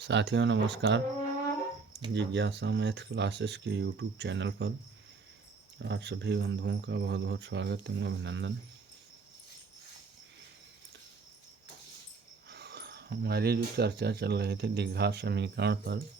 साथियों नमस्कार। जिज्ञासा मैथ क्लासेस के यूट्यूब चैनल पर आप सभी बंधुओं का बहुत बहुत स्वागत एवं अभिनंदन। हमारी जो चर्चा चल रही थी द्विघात समीकरण पर,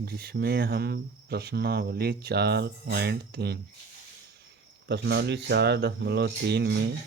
जिसमें हम प्रश्नावली 4.3 में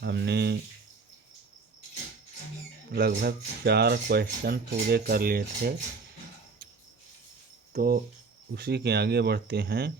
हमने लगभग 4 क्वेश्चन पूरे कर लिए थे। तो उसी के आगे बढ़ते हैं,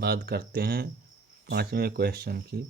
बात करते हैं 5वें क्वेश्चन की।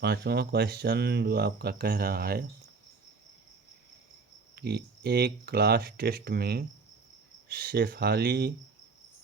5वां क्वेश्चन जो आपका कह रहा है कि एक क्लास टेस्ट में शेफाली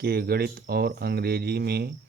के गणित और अंग्रेजी में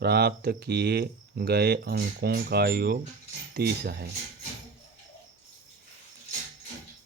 प्राप्त किए गए अंकों का योग 30 है।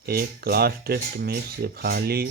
एक क्लास टेस्ट में शेफाली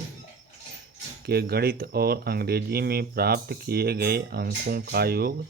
के गणित और अंग्रेजी में प्राप्त किए गए अंकों का योग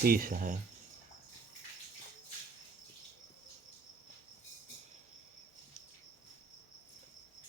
30 है।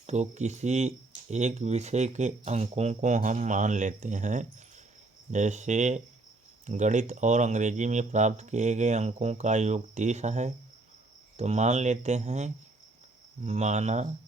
तो किसी एक विषय के अंकों को हम मान लेते हैं। जैसे गणित और अंग्रेजी में प्राप्त किए गए अंकों का योग 30 है, तो मान लेते हैं, माना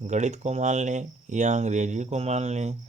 गणित को मान लें या अंग्रेजी को मान लें।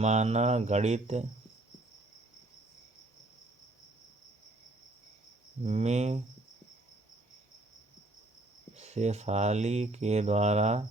माना गणित में शेफाली के द्वारा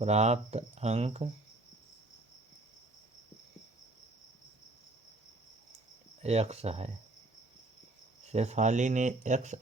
प्राप्त अंक x है। शेफाली ने x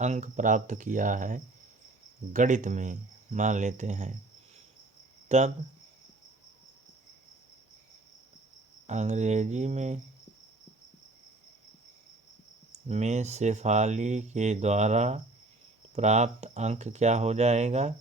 अंक प्राप्त किया है गणित में, मान लेते हैं। तब अंग्रेजी में शेफाली के द्वारा प्राप्त अंक क्या हो जाएगा?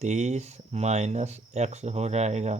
30 माइनस x हो जाएगा।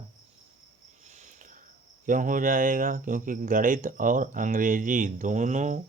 क्यों हो जाएगा? क्योंकि गणित और अंग्रेजी दोनों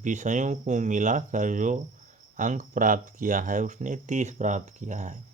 विषयों को मिलाकर जो अंक प्राप्त किया है उसने 30 प्राप्त किया है।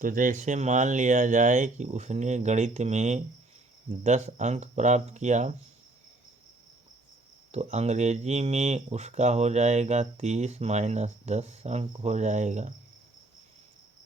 तो जैसे मान लिया जाए कि उसने गणित में 10 अंक प्राप्त किया, तो अंग्रेजी में उसका हो जाएगा 30 माइनस 10 अंक हो जाएगा,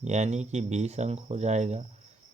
यानी कि 20 अंक हो जाएगा।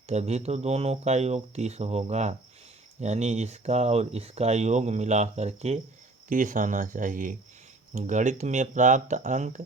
तभी तो दोनों का योग 30 होगा, यानी इसका और इसका योग मिला करके 30 आना चाहिए। गणित में प्राप्त अंक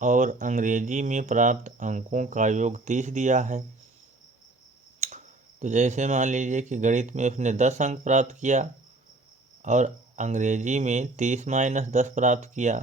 और अंग्रेजी में प्राप्त अंकों का योग 30 दिया है। तो जैसे मान लीजिए कि गणित में उसने 10 अंक प्राप्त किया और अंग्रेजी में 30 माइनस 10 प्राप्त किया,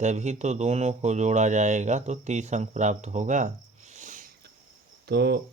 तभी तो दोनों को जोड़ा जाएगा तो 30 अंक प्राप्त होगा। तो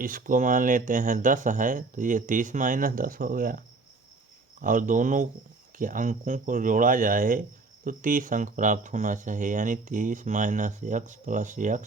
इसको मान लेते हैं 10 है, तो ये 30 माइनस 10 हो गया, और दोनों के अंकों को जोड़ा जाए तो 30 अंक प्राप्त होना चाहिए, यानी 30 माइनस x प्लस x,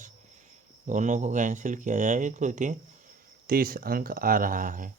दोनों को कैंसिल किया जाए तो 30 अंक आ रहा है।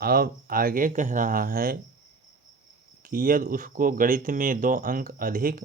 अब आगे कह रहा है कि यदि उसको गणित में 2 अंक अधिक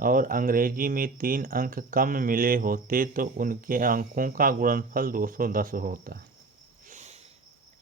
और अंग्रेजी में 3 अंक कम मिले होते तो उनके अंकों का गुणनफल 210 होता।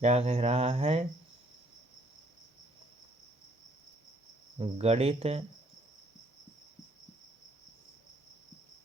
क्या कह रहा है? गणित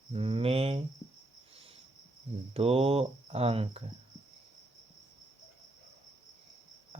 में 2 अंक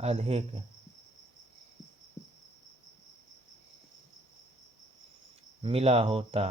अधिक मिला होता,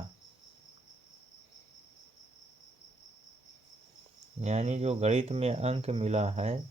यानी जो गणित में अंक मिला है,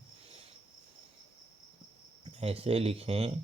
ऐसे लिखें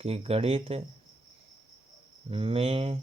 कि गणित में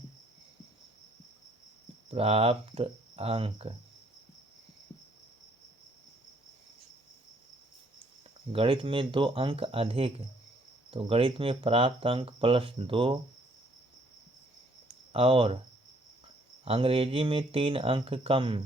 प्राप्त अंक गणित में 2 अंक अधिक तो गणित में प्राप्त अंक +2 और अंग्रेजी में 3 अंक कम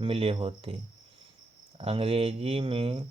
मिले होते। अंग्रेजी में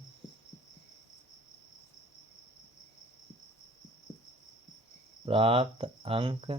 प्राप्त अंक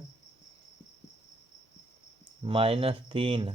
-3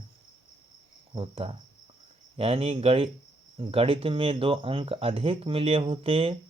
होता, यानी गणित में 2 अंक अधिक मिले होते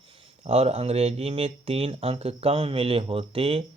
और अंग्रेजी में 3 अंक कम मिले होते,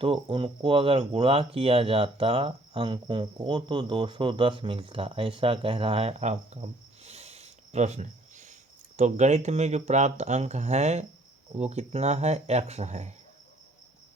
तो उनको अगर गुणा किया जाता अंकों को तो 210 मिलता। ऐसा कह रहा है आपका प्रश्न। तो गणित में जो प्राप्त अंक है वो कितना है, x है।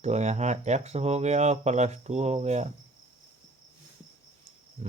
तो यहाँ x हो गया और +2 हो गया,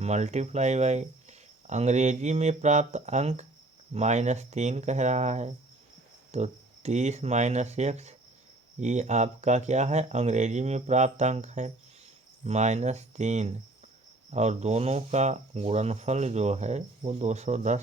मल्टीप्लाई बाई अंग्रेजी में प्राप्त अंक -3 कह रहा है। तो 30 - x ये आपका क्या है, अंग्रेजी में प्राप्त अंक है -3 और दोनों का गुणनफल जो है वो 210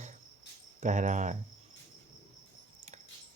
कह रहा है।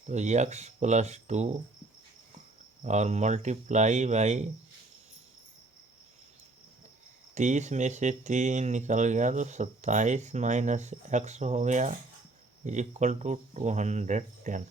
तो x +2 और मल्टीप्लाई बाई 30 में से 3 निकल गया तो 27 - x हो गया = 210।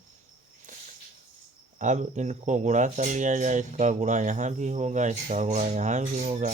अब इनको गुणा कर लिया जाए, इसका गुणा यहाँ भी होगा, इसका गुणा यहाँ भी होगा,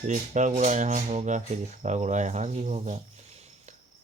फिर इसका गुणा यहाँ होगा, फिर इसका गुणा यहाँ भी होगा।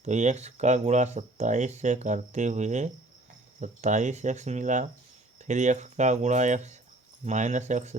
तो x का गुणा 27 से करते हुए 27x मिला, फिर x का गुणा -x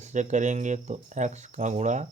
से करेंगे तो x का गुणा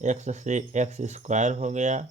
x से x² हो गया।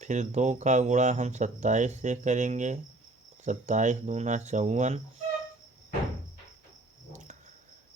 फिर 2 का गुणा हम 27 से करेंगे, 27 दूना 54,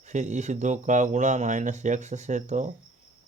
फिर इस 2 का गुणा -x से तो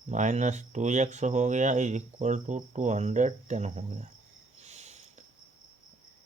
-2x हो गया = 210 हो गया।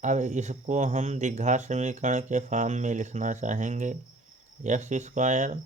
अब इसको हम द्विघात समीकरण के फॉर्म में लिखना चाहेंगे, x²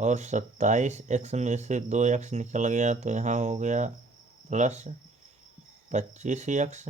और 27x में से 2x निकल गया तो यहाँ हो गया +25x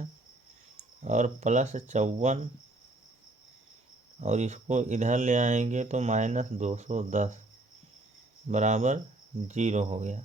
और +54 और इसको इधर ले आएंगे तो -210 बराबर 0 हो गया।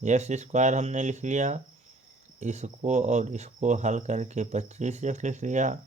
x² हमने लिख लिया, इसको और इसको हल करके 25x लिख लिया,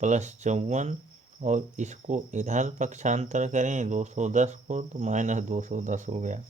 +54 और इसको इधर पक्षांतर करें 210 को तो -210 हो गया।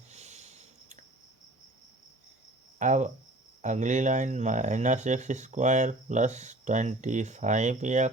अब अगली लाइन -x² +25x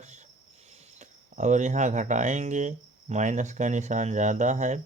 और यहाँ घटाएंगे, माइनस का निशान ज़्यादा है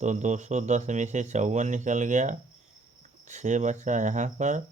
तो 210 में से 54 निकल गया, 6 बचा यहाँ पर,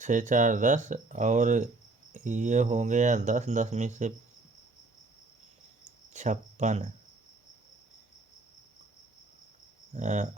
6 × 4 = 10 और ये हो गया 10, 10 में से 56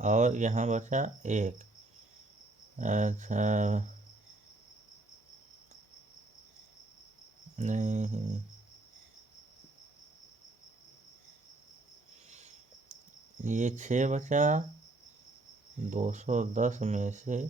और यहाँ बचा 1। अच्छा नहीं, ये 6 बचा, 210 में से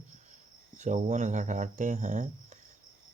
54 घटाते हैं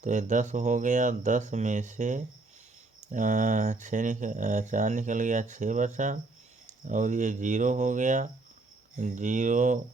तो ये 10 हो गया, 10 में से 4 निकल गया, 6 बचा और ये 0 हो गया, 0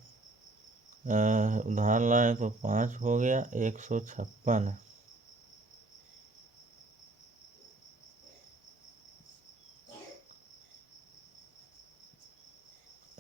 उधार लाए तो 5 हो गया, 156।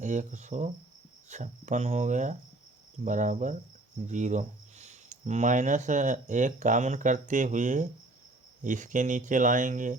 (156) हो गया बराबर 0। -1 कॉमन करते हुए इसके नीचे लाएंगे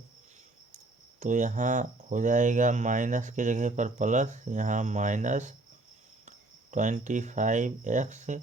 तो यहाँ हो जाएगा माइनस के जगह पर प्लस, यहाँ -25x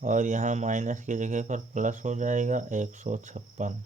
और यहाँ माइनस के जगह पर प्लस हो जाएगा 156।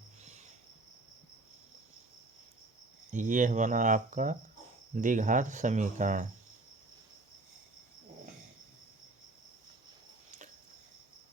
ये बना आपका द्विघात समीकरण।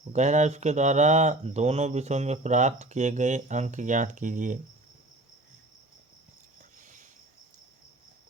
कह रहा है उसके द्वारा दोनों विषयों में प्राप्त किए गए अंक ज्ञात कीजिए।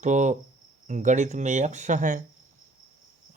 तो गणित में x है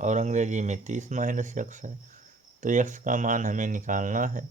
और अंग्रेजी में 30 - x है, तो x का मान हमें निकालना है।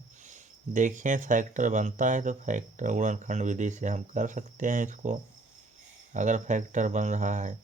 देखिए फैक्टर बनता है तो फैक्टर गुणनखंड विधि से हम कर सकते हैं इसको। अगर फैक्टर बन रहा है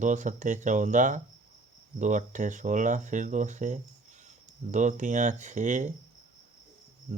2 सत्ते 14, 2 अट्ठे 16, फिर 2 से 2 तियाँ 6,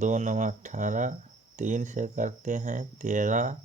2 नवा 18, 3 से करते हैं 13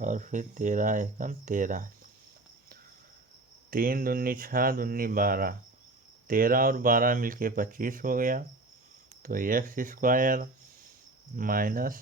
और फिर 13 एकम 13, 3 दूनी 6 दूनी 12, 13 और 12 मिलके 25 हो गया। तो एक्स स्क्वायर माइनस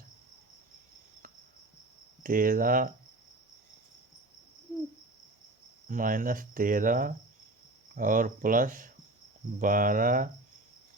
13 और प्लस 12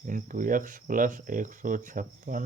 इंटू एक्स प्लस 156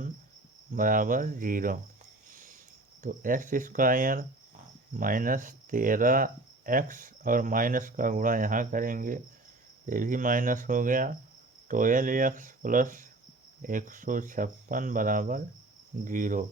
बराबर 0। तो एक्स स्क्वायर माइनस 13x और माइनस का गुणा यहाँ करेंगे, ये भी माइनस हो गया। 12x प्लस 156 बराबर 0।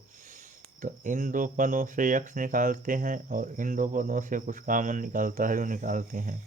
तो इन दो पदों से x निकालते हैं और इन दो पदों से कुछ कॉमन निकालता है जो निकालते हैं।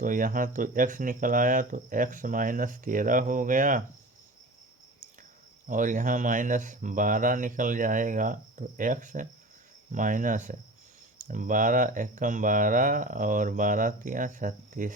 तो यहाँ तो x निकल आया तो x माइनस 13 हो गया और यहाँ माइनस 12 निकल जाएगा। तो x माइनस 12 एकम 12 और 12 तियाँ 36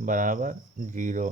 बराबर 0।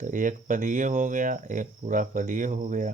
तो एक पद ये हो गया, एक पूरा पद ये हो गया।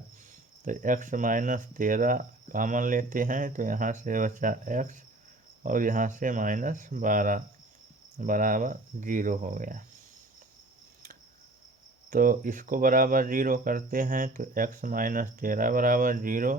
तो x माइनस 13 कॉमन लेते हैं तो यहाँ से बचा x और यहाँ से माइनस 12 बराबर 0 हो गया। तो इसको बराबर 0 करते हैं तो x माइनस 13 बराबर 0।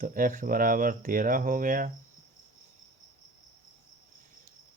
तो x बराबर 13 हो गया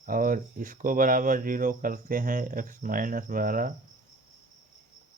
और इसको बराबर 0 करते हैं x माइनस 12,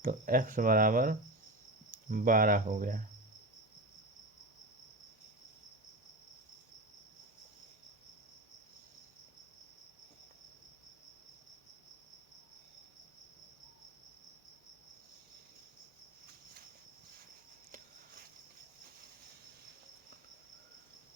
तो x बराबर 12 हो गया।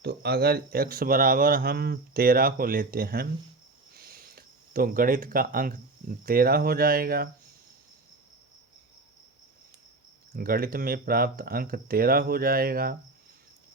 तो अगर x बराबर हम 13 को लेते हैं तो गणित का अंक 13 हो जाएगा। गणित में प्राप्त अंक 13 हो जाएगा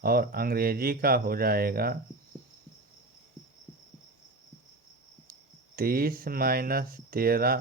और अंग्रेजी का हो जाएगा 30 माइनस 13।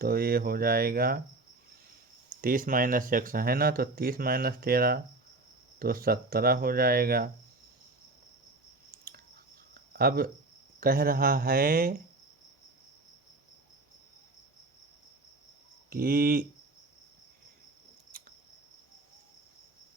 तो ये हो जाएगा 30 माइनस x है ना, तो 30 माइनस 13 तो 17 हो जाएगा। अब कह रहा है कि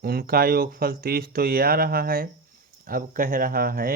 उनका योगफल 30 तो ये आ रहा है। अब कह रहा है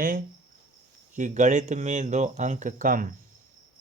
कि गणित में 2 अंक कम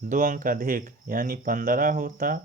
2 अंक अधिक यानी 15 होता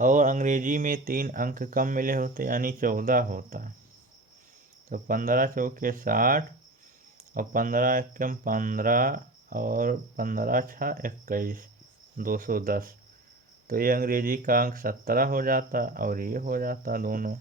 और अंग्रेजी में 3 अंक कम मिले होते यानी 14 होता। तो 15 चौके 60 और 15 एकम 15 और 15 छा 21, 210। तो ये अंग्रेजी का अंक 17 हो जाता और ये हो जाता दोनों।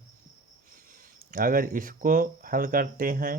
अगर इसको हल करते हैं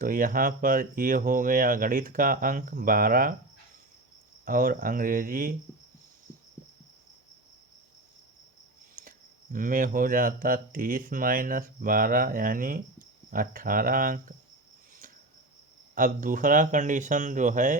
तो यहाँ पर ये हो गया गणित का अंक 12 और अंग्रेजी में हो जाता 30 माइनस 12 यानी 18 अंक। अब दूसरा कंडीशन जो है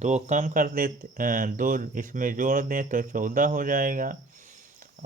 2 कम कर देते, 2 इसमें जोड़ दें तो 14 हो जाएगा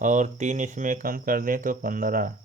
और 3 इसमें कम कर दें तो 15।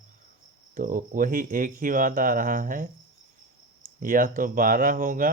तो वही एक ही बात आ रहा है, या तो 12 होगा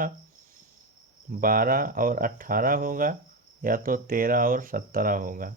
12 और 18 होगा या तो 13 और 17 होगा।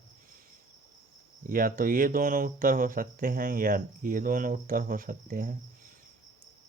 या तो ये दोनों उत्तर हो सकते हैं या ये दोनों उत्तर हो सकते हैं।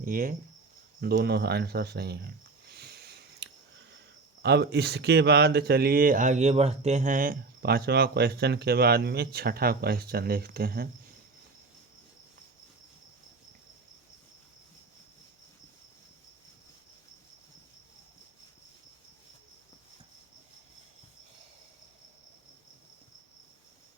ये दोनों आंसर सही हैं। अब इसके बाद चलिए आगे बढ़ते हैं। 5वां क्वेश्चन के बाद में 6ठा क्वेश्चन देखते हैं।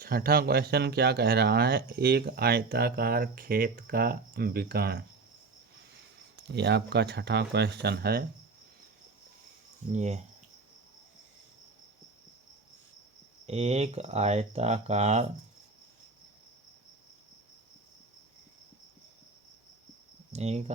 छठा क्वेश्चन क्या कह रहा है, एक आयताकार खेत का विकर्ण। ये आपका छठा क्वेश्चन है। ये एक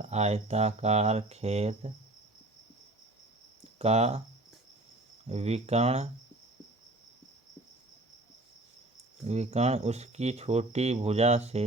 आयताकार खेत का विकर्ण उसकी छोटी भुजा से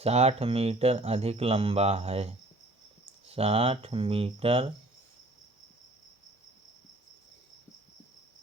60 मीटर अधिक लंबा है। 60 मीटर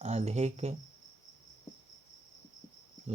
अधिक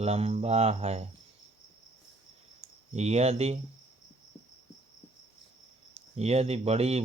लंबा है। यदि बड़ी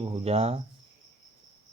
भुजा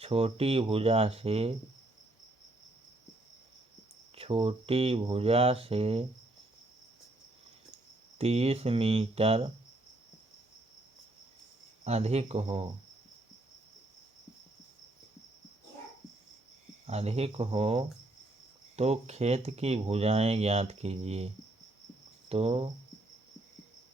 छोटी भुजा से 30 मीटर अधिक हो तो खेत की भुजाएं ज्ञात कीजिए।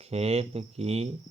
खेत की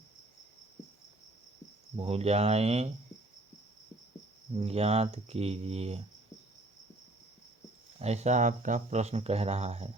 भुजाएं ज्ञात कीजिए, ऐसा आपका प्रश्न कह रहा है।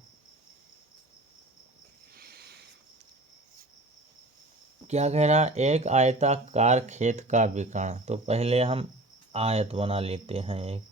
क्या कह रहा है? एक आयताकार खेत का विकर्ण। तो पहले हम आयत बना लेते हैं। एक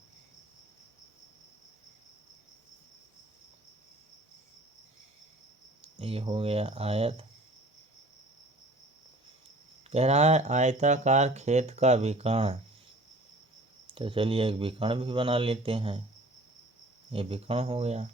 ये हो गया आयत। कह रहा है आयताकार खेत का विकर्ण। तो चलिए एक विकर्ण भी बना लेते हैं। ये विकर्ण हो गया।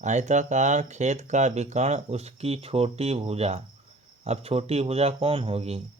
आयताकार खेत का विकर्ण उसकी छोटी भुजा। अब छोटी भुजा कौन होगी?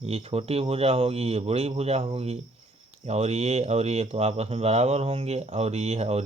ये छोटी भुजा होगी, ये बड़ी भुजा होगी। और ये तो आपस में बराबर होंगे, और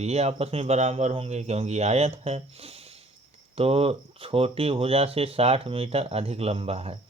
ये आपस में बराबर होंगे, क्योंकि आयत है। तो छोटी भुजा से 60 मीटर अधिक लंबा है।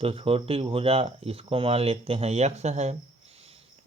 तो छोटी भुजा इसको मान लेते हैं यक्स है,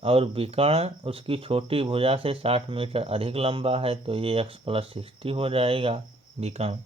और विकर्ण उसकी छोटी भुजा से 60 मीटर अधिक लंबा है। तो ये x + 60 हो जाएगा विकर्ण।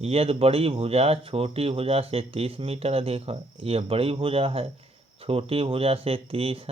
यदि बड़ी भुजा छोटी भुजा से 30 मीटर अधिक है, ये बड़ी भुजा है, छोटी भुजा से 30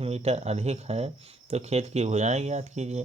मीटर अधिक है, तो खेत की भुजाएं ज्ञात कीजिए।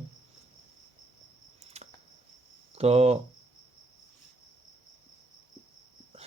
तो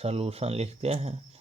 सॉल्यूशन लिखते हैं।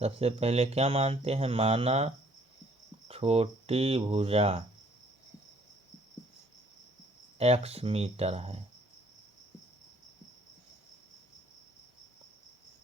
सबसे पहले क्या मानते हैं? माना छोटी भुजा x मीटर है।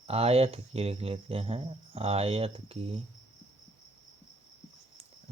आयत की लिख लेते हैं।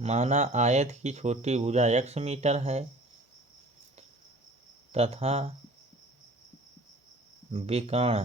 माना आयत की छोटी भुजा x मीटर है तथा विकर्ण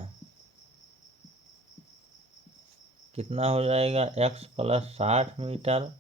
कितना हो जाएगा? x + 60 मीटर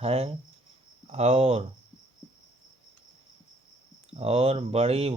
है, और बड़ी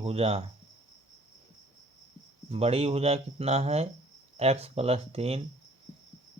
भुजा कितना है? x + 3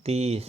30,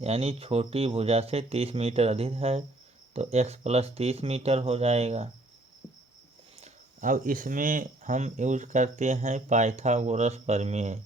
यानी छोटी भुजा से 30 मीटर अधिक है, तो x + 30 मीटर हो जाएगा। अब इसमें हम यूज करते हैं पाइथागोरस प्रमेय।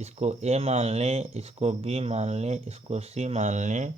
इसको a मान लें, इसको b मान लें, इसको c मान लें,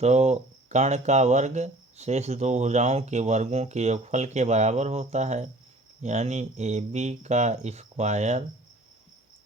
तो कर्ण का वर्ग शेष दो भुजाओं के वर्गों के योगफल के बराबर होता है। यानी AB का स्क्वायर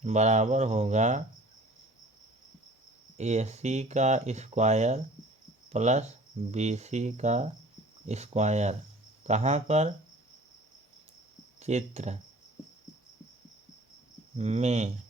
बराबर होगा AC का स्क्वायर प्लस BC का स्क्वायर। कहाँ पर? चित्र में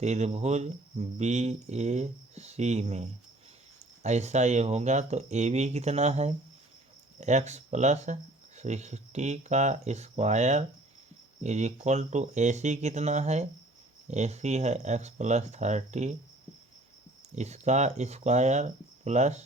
त्रिभुज BAC में ऐसा ये होगा। तो AB कितना है? x + 60 का स्क्वायर = AC कितना है? AC है x + 30, इसका स्क्वायर प्लस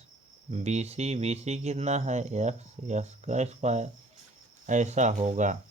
BC कितना है? x का स्क्वायर। ऐसा होगा।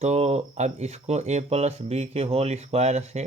तो अब इसको a + b के होल स्क्वायर से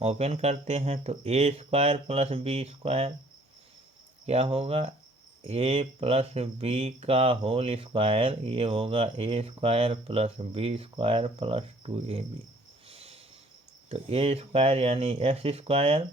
ओपन करते हैं तो a square plus b square क्या होगा, ए प्लस बी का होल स्क्वायर, ये होगा a square plus b square plus 2ab। तो ए स्क्वायर यानी एक्स स्क्वायर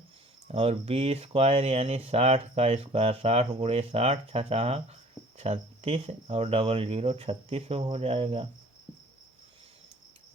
और बी स्क्वायर यानी 60 का स्क्वायर, 60 गुणे 60 छः 36 और डबल 0 36 हो जाएगा।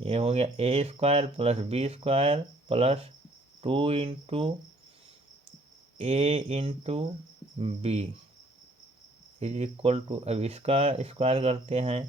ये हो गया a square plus b square plus 2 into a into b is equal to, अब इसका स्क्वायर करते हैं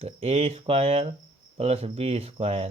तो a square plus b square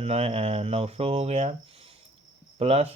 900 हो गया plus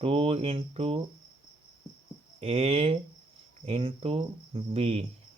2 into a into b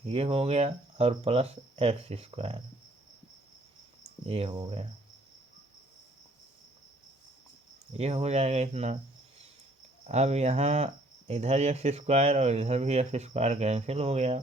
ये हो गया और प्लस एक्स स्क्वायर ये हो गया, ये हो जाएगा इतना। अब यहाँ इधर एक्स स्क्वायर और इधर भी एक्स स्क्वायर कैंसिल हो गया,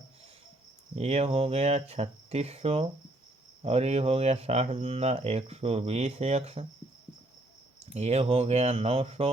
ये हो गया 3600 और ये हो गया 60 दूना 120 एक्स, ये हो गया 900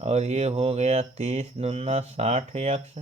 और ये हो गया 30 दूना 60 एक्स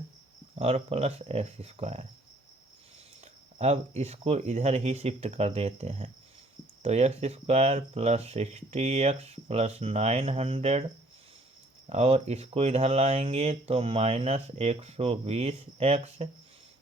और प्लस एक्स स्क्वायर। अब इसको इधर ही शिफ्ट कर देते हैं तो x square plus 60 x plus 900 और इसको इधर लाएंगे तो माइनस 120 एक्स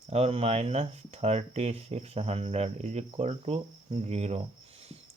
और माइनस 3600 इज इक्वल टू 0।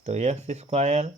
तो एक्स स्क्वायर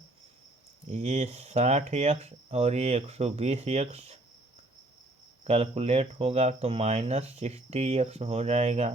ये 60 एक्स और ये 120 एक्स कैलकुलेट होगा तो माइनस 60 एक्स हो जाएगा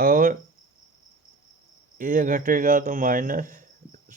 और ये घटेगा तो माइनस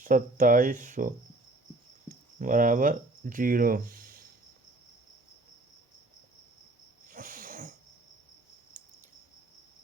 2700 बराबर 0।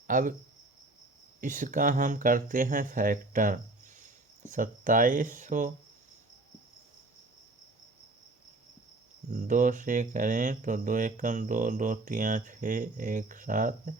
अब इसका हम करते हैं फैक्टर, 2700 2 से करें तो 2 एकम 2 2 3 6 1 7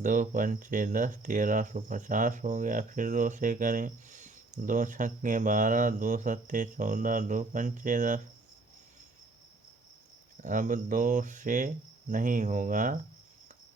2 पंचे 10 1350 हो गया। फिर 2 से करें 2 छक्के 12 2 सत्ते 14 2 पंचे 10। अब 2 से नहीं होगा,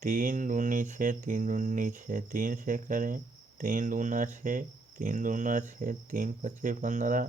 3 दूनी 6 3 दूनी 6 3 से करें 3 दूना 6 3 दूना 6 3 पचे 15।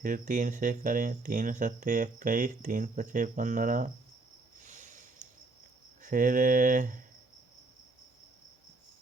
फिर 3 से करें 3 सत्ते 21 3 पचे 15। फिर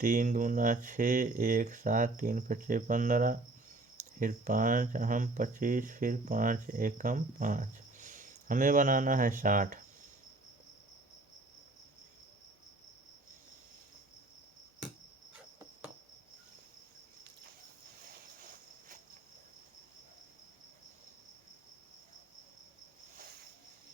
3 दूना 6 1 7 3 पचे 15। फिर 5 अहम 25 फिर 5 एकम 5। हमें बनाना है 60।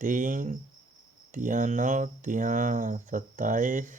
तीन 9 27।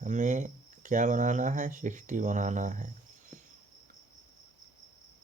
हमें क्या बनाना है, 60 बनाना है।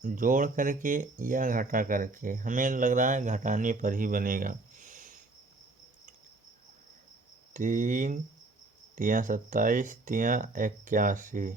जोड़ करके या घटा करके, हमें लग रहा है घटाने पर ही बनेगा। 3 3 27 3 81।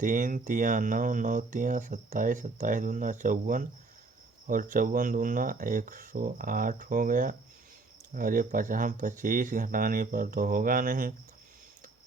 3 3 9 9 3 27 27 दूना 54 और 54 दूना 108 हो गया। और ये 50 25 घटाने पर तो होगा नहीं,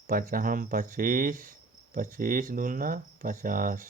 50 25 25 दूना 50।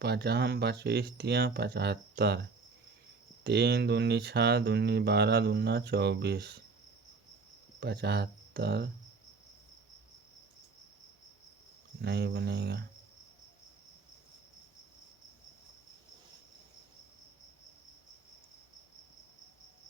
पचास 25 3 75। 3 दूनी 6 दूनी 12 दूना 24। 75 नहीं बनेगा।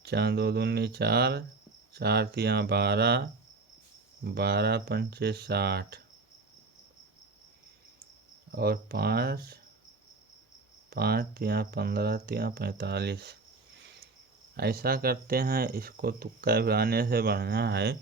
4 2 दूनी 4, 4 तिया 12, 12 पंचे 60 और 5 5 तिया 15 तिया 45। ऐसा करते हैं, इसको तुक्का लगाने से बढ़ना है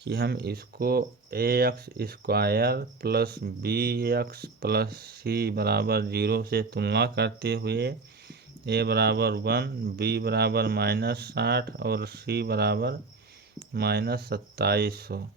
कि हम इसको ax² plus bx plus c बराबर 0 से तुलना करते हुए a बराबर 1, b बराबर -60 और c बराबर -2700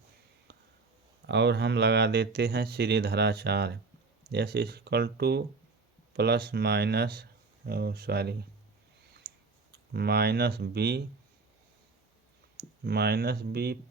और हम लगा देते हैं Shridharacharya. s equal two plus minus -b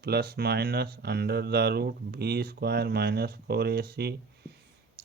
plus minus √b² -4ac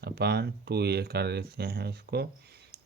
अपान 2a कर देते हैं इसको।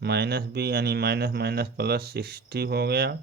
-b यानी माइनस माइनस प्लस 60 हो गया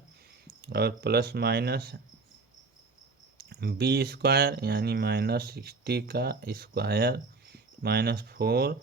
और प्लस माइनस b² यानी -60 का स्क्वायर -4,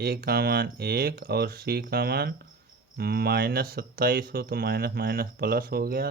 a का मान 1 और c का मान -2700 तो माइनस माइनस प्लस हो गया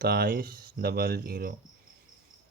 2700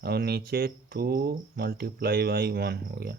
और नीचे 2 × 1 हो गया।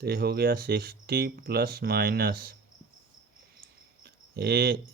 तो ये हो गया 60 प्लस माइनस ये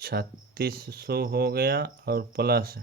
3600 हो गया और प्लस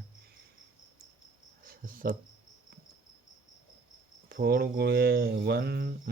4 × 1 ×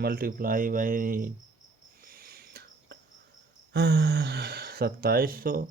2700।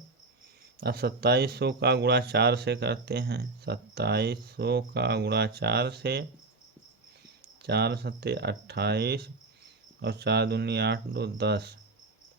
अब 2700 का गुणा 4 से करते हैं। 2700 का गुणा 4 से 4 सत्ते 28 और 4 दूनी 8 2 10,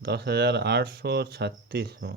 10,800 और 3600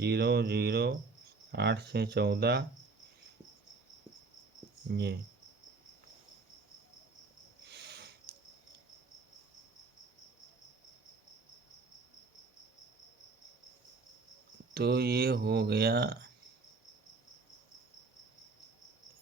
0 0 8 से 14 ये तो ये हो गया।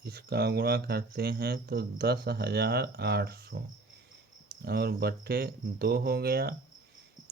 इसका गुणा करते हैं तो 10,800 और बटे 2 हो गया।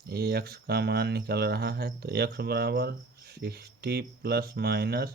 ये x का मान निकल रहा है तो x बराबर 60 प्लस माइनस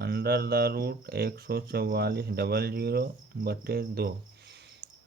√144,00 बटे 2।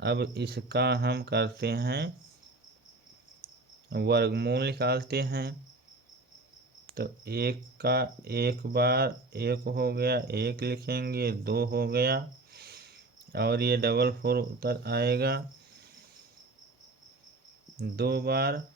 अब इसका हम करते हैं वर्गमूल निकालते हैं तो 1 का 1 बार 1 हो गया, 1 लिखेंगे 2 हो गया और ये 4 उतर आएगा 2 बार,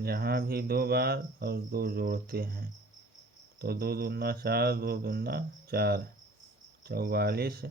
यहाँ भी 2 बार और 2 जोड़ते हैं तो 2 दूना 4, 2 दूना 4, 44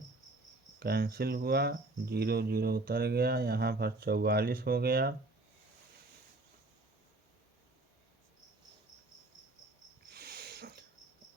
कैंसिल हुआ, 0 0 उतर गया, यहाँ पर 44 हो गया।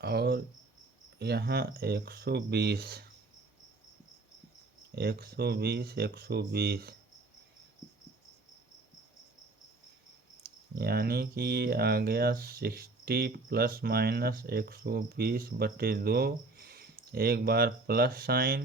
और यहाँ 120 यानी कि आ गया 60 प्लस माइनस 120 बटे 2। एक बार प्लस साइन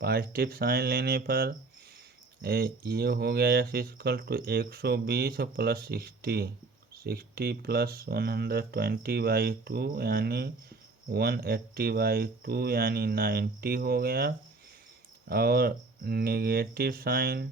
पॉजिटिव साइन लेने पर ये हो गया x equal to 120 plus 60 plus 120/2 यानी 180/2 यानी 90 हो गया। और नेगेटिव साइन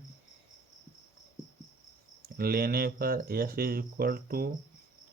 लेने पर s इक्वल टू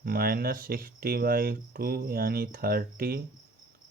-60/2 यानी 30।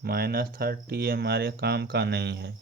-30 ये हमारे काम का नहीं है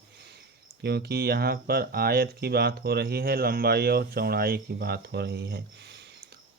क्योंकि यहाँ पर आयत की बात हो रही है, लंबाई और चौड़ाई की बात हो रही है।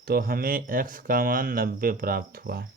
तो हमें x का मान 90 प्राप्त हुआ।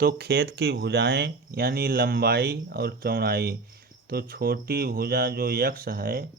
तो खेत की भुजाएं यानी लंबाई और चौड़ाई, तो छोटी भुजा जो x है,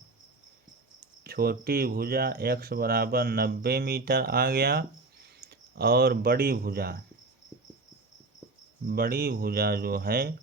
छोटी भुजा x बराबर 90 मीटर आ गया और बड़ी भुजा जो है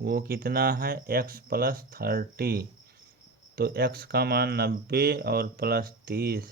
वो कितना है x प्लस 30। तो x का मान 90 और प्लस 30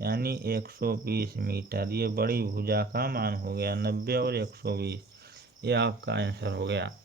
यानी 120 मीटर। ये बड़ी भुजा का मान हो गया 90 और 120। ये आपका आंसर हो गया।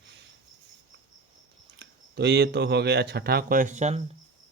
तो ये तो हो गया छठा क्वेश्चन।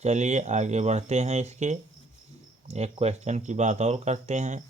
चलिए आगे बढ़ते हैं। इसके एक क्वेश्चन की बात और करते हैं।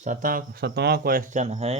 सतवां क्वेश्चन है,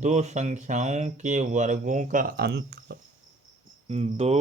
दो संख्याओं के वर्गों का अंतर, दो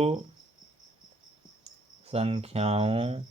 संख्याओं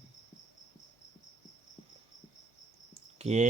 के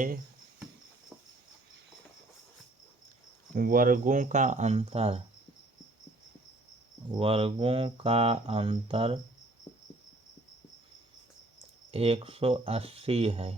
वर्गों का अंतर, वर्गों का अंतर 180 है।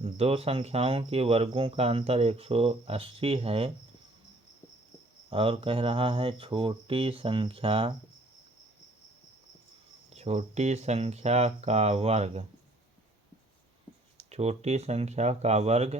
दो संख्याओं के वर्गों का अंतर 180 है और कह रहा है छोटी संख्या का वर्ग, छोटी संख्या का वर्ग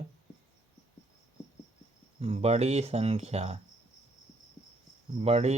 बड़ी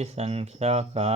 संख्या का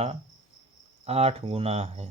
8 गुना है,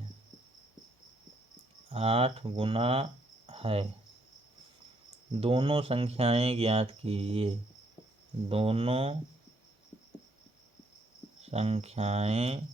8 गुना है। दोनों संख्याएं ज्ञात कीजिए, दोनों संख्याएं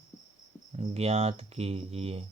ज्ञात कीजिए।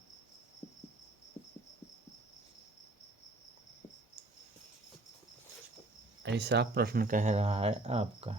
ऐसा प्रश्न कह रहा है आपका।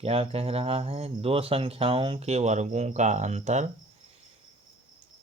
क्या कह रहा है? दो संख्याओं के वर्गों का अंतर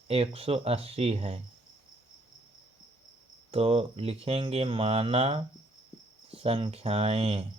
180 है। तो लिखेंगे माना संख्याएं।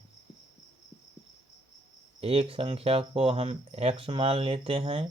एक संख्या को हम x मान लेते हैं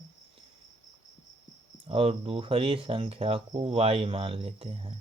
और दूसरी संख्या को y मान लेते हैं।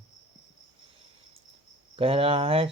कह रहा है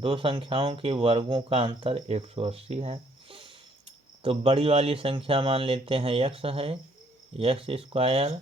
दो संख्याओं के वर्गों का अंतर 180 है। तो बड़ी वाली संख्या मान लेते हैं x है, x स्क्वायर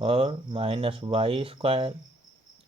और माइनस वाई स्क्वायर,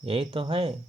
यही तो है।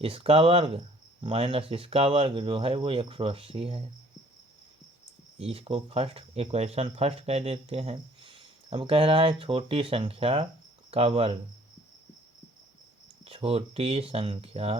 इसका वर्ग माइनस इसका वर्ग जो है वो 180 है। इसको फर्स्ट इक्वेशन फर्स्ट कह देते हैं। अब कह रहा है छोटी संख्या का वर्ग, छोटी संख्या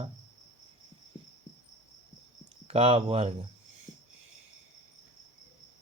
का वर्ग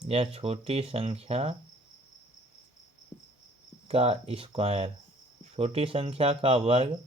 या छोटी संख्या का स्क्वायर, छोटी संख्या का वर्ग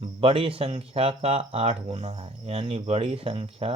बड़ी संख्या का 8 गुना है, यानी बड़ी संख्या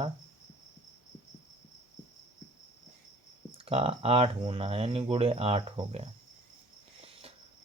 का 8 गुना है, यानी गुणे 8 हो गया।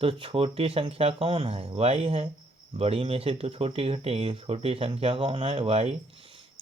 तो छोटी संख्या कौन है? y है। बड़ी में से तो छोटी घटेगी, छोटी संख्या कौन है? y,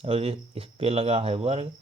और इस पे लगा है वर्ग।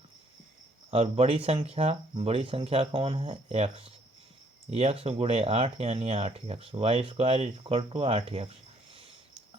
और बड़ी संख्या कौन है? x, x गुणे 8 यानी 8x, Y square equal to 8x।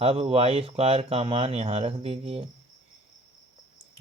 अब वाई स्क्वायर का मान यहाँ रख दीजिए।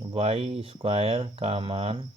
वाई स्क्वायर का मान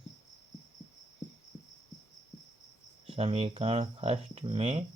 समीकरण फर्स्ट में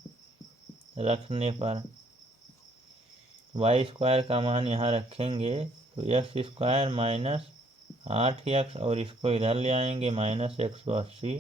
रखने पर वाई स्क्वायर का मान यहाँ रखेंगे तो एक्स स्क्वायर माइनस 8x, और इसको इधर ले आएंगे माइनस 180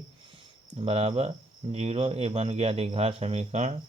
बराबर 0। ये बन गया द्विघात समीकरण।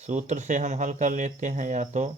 सूत्र से हम हल कर लेते हैं, या तो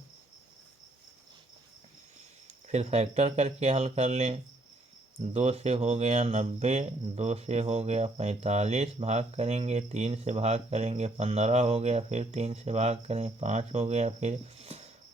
फिर फैक्टर करके हल कर लें। 2 से हो गया 90, 2 से हो गया 45, भाग करेंगे 3 से, भाग करेंगे 15 हो गया, फिर 3 से भाग करें 5 हो गया, फिर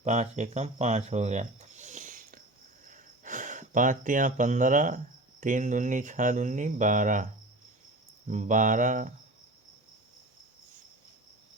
5 एकम 5 हो गया। 5 तिया 15, 3 दूनी 6 दूनी 12, 12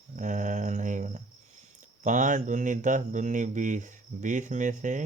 नहीं बना, 5 दूनी 10 दूनी 20, 20 में से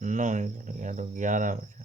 9 निकल गया तो 11 बचा।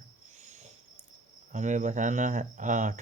हमें बचाना है 8,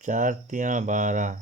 4 तिया 12,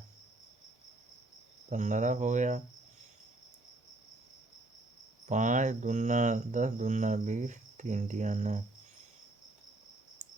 15 हो गया। 5 दूना 10 दूना 20, 3 तिया 9,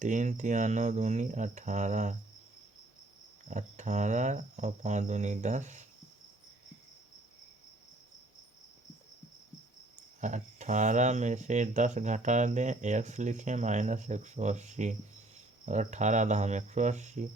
3 तिया 9 दूनी 18, 18 और 5 दूनी 10, 18 में से 10 घटा दें, x लिखें माइनस 180, और 18 दहम 180,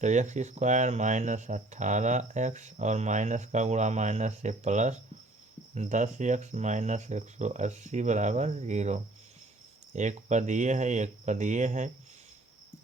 तो एक्स स्क्वायर माइनस 18x और माइनस का गुणा माइनस से प्लस 10x माइनस 180 बराबर 0। एक पद ये है, एक पद ये है,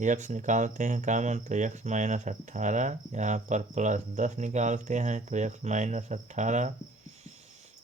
x निकालते हैं कामन तो x माइनस 18, यहाँ पर प्लस 10 निकालते हैं तो x माइनस 18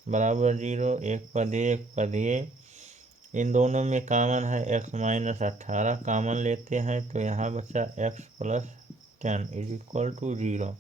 बराबर 0। एक पद ये, एक पद ये, इन दोनों में कामन है x माइनस 18, कामन लेते हैं तो यहाँ बचा x plus 10 is equal to 0।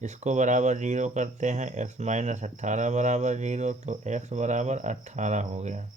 इसको बराबर 0 करते हैं, x माइनस 18 बराबर 0, तो x बराबर 18 हो गया।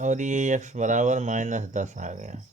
और ये x बराबर माइनस 10 आ गया।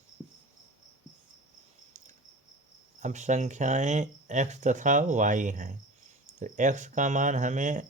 अब संख्याएं x तथा y हैं, तो x का मान हमें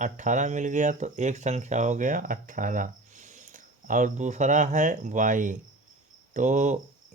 18 मिल गया, तो एक संख्या हो गया 18, और दूसरा है y, तो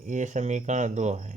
ये समीकरण 2 है।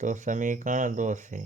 तो समीकरण 2 से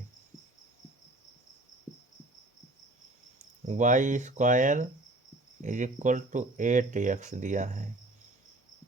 y square is equal to 8x दिया है,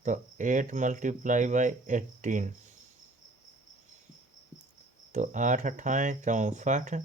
तो 8 मल्टीप्लाई बाई 18, तो 8 अठाएँ 64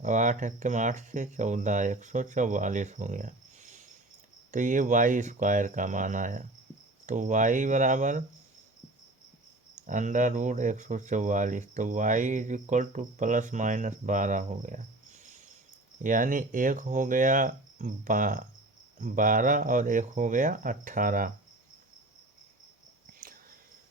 और 8 एकम 8 से 14, 144 हो गया। तो ये y स्क्वायर का मान आया, तो y बराबर अंडर रूट 144, तो y is equal two plus minus 12 हो गया। यानी एक हो गया 12 और एक हो गया 18।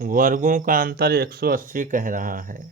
वर्गों का अंतर 180 कह रहा है,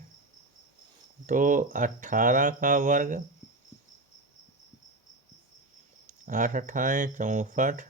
तो 18 का वर्ग 8 अठाएँ 64,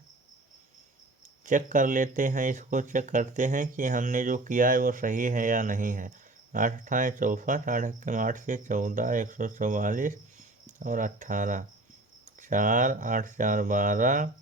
चेक कर लेते हैं, इसको चेक करते हैं कि हमने जो किया है वो सही है या नहीं है। 8 अठाएँ 64, 8 एकम 8 से 14, 144 और 18, 4 8 4 12,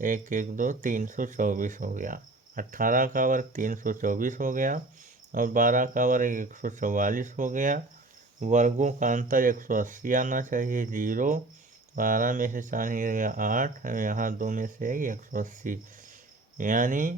1 1 2 324 हो गया। 18 का वर्ग 324 हो गया और 12 का वर्ग 144 हो गया। वर्गों का अंतर 180 आना चाहिए, 0, 12 में से 4 निकल गया 8, यहाँ 2 में से 180, यानी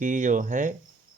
कि जो है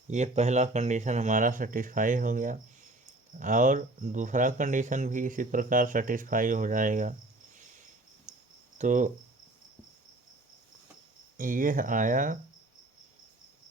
ये पहला कंडीशन हमारा सेटिस्फाई हो गया, और दूसरा कंडीशन भी इसी प्रकार सेटिस्फाई हो जाएगा। तो ये आया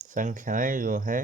संख्याएं जो है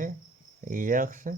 x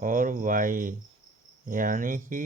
और y, यानी कि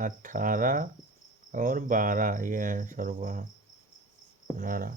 18 और 12, ये आंसर हुआ हमारा।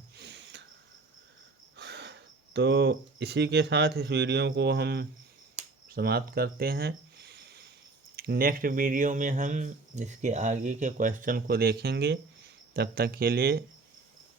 तो इसी के साथ इस वीडियो को हम समाप्त करते हैं। नेक्स्ट वीडियो में हम इसके आगे के क्वेश्चन को देखेंगे। तब तक के लिए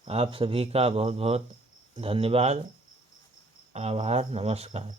आप सभी का बहुत बहुत धन्यवाद, आभार, नमस्कार।